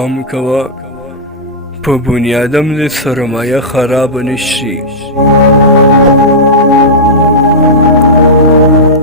پام کوه په بنیادم دې سرمایه خراب نشي.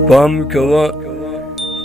پام کوه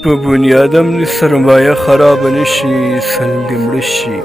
په بنیادم دې سرمایه خراب نشي، سل دې مړه شي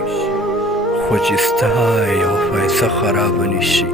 خو چې ستا یو پیسه خراب نشي.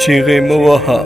چیغې مه وهه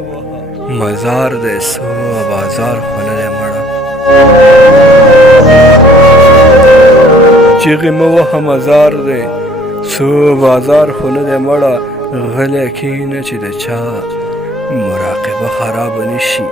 مزار دی سو بازار خو نه دی مړه. چیغې مه وهه مزار دی سو بازار خو نه دی مړه. غلی کښېنه چې د چا مراقبه خراب نشي.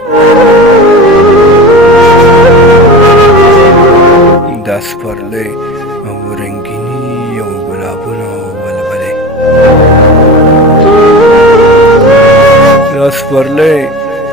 دا سپرلی او رنګیني او ګلابونه او ولولې، دا سپرلی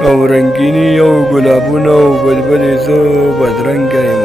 او رنګیني او ګلابونه او بلبلې، زه بدرنګه یم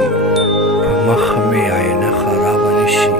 په مخ مې عینه خرابه نشي.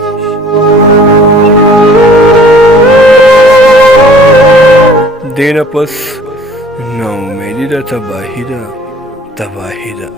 دې نه پس ناامیدي ده، تباهي ده، تباهي ده.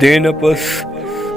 دې نه پس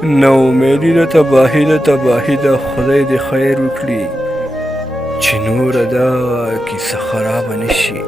ناامیدي ده، تباهي ده، تباهي ده. خدای دې خیر وکړي چې نوره دا کیسه خرابه نشي.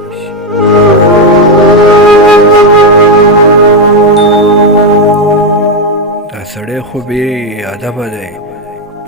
دا سړی خو بې ادبه دی،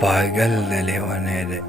پاگل دی، لیونی دی.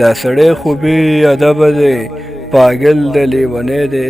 دا سړی خو بې ادبه دی، پاگل دی، لیونی دی.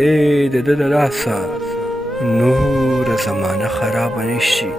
د ده د لاسه نوره زمانه خرابه نشي.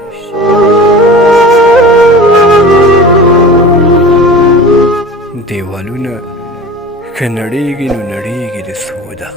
دیوالونه که نړیږي نو نړیږي د سوده.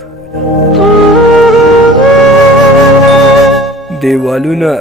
دیوالونه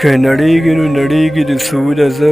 که نړیږي نو نړیږي د سوده. زه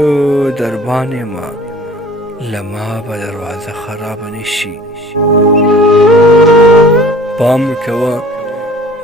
دربان یم له ما به دروازه خرابه نشي. پام کوه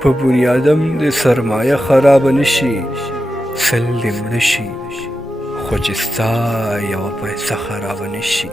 په بنیادم د سرمایه خرابه نشي، سل دې مړه شي خو چې ستا یوه پیسه خرابه نشي.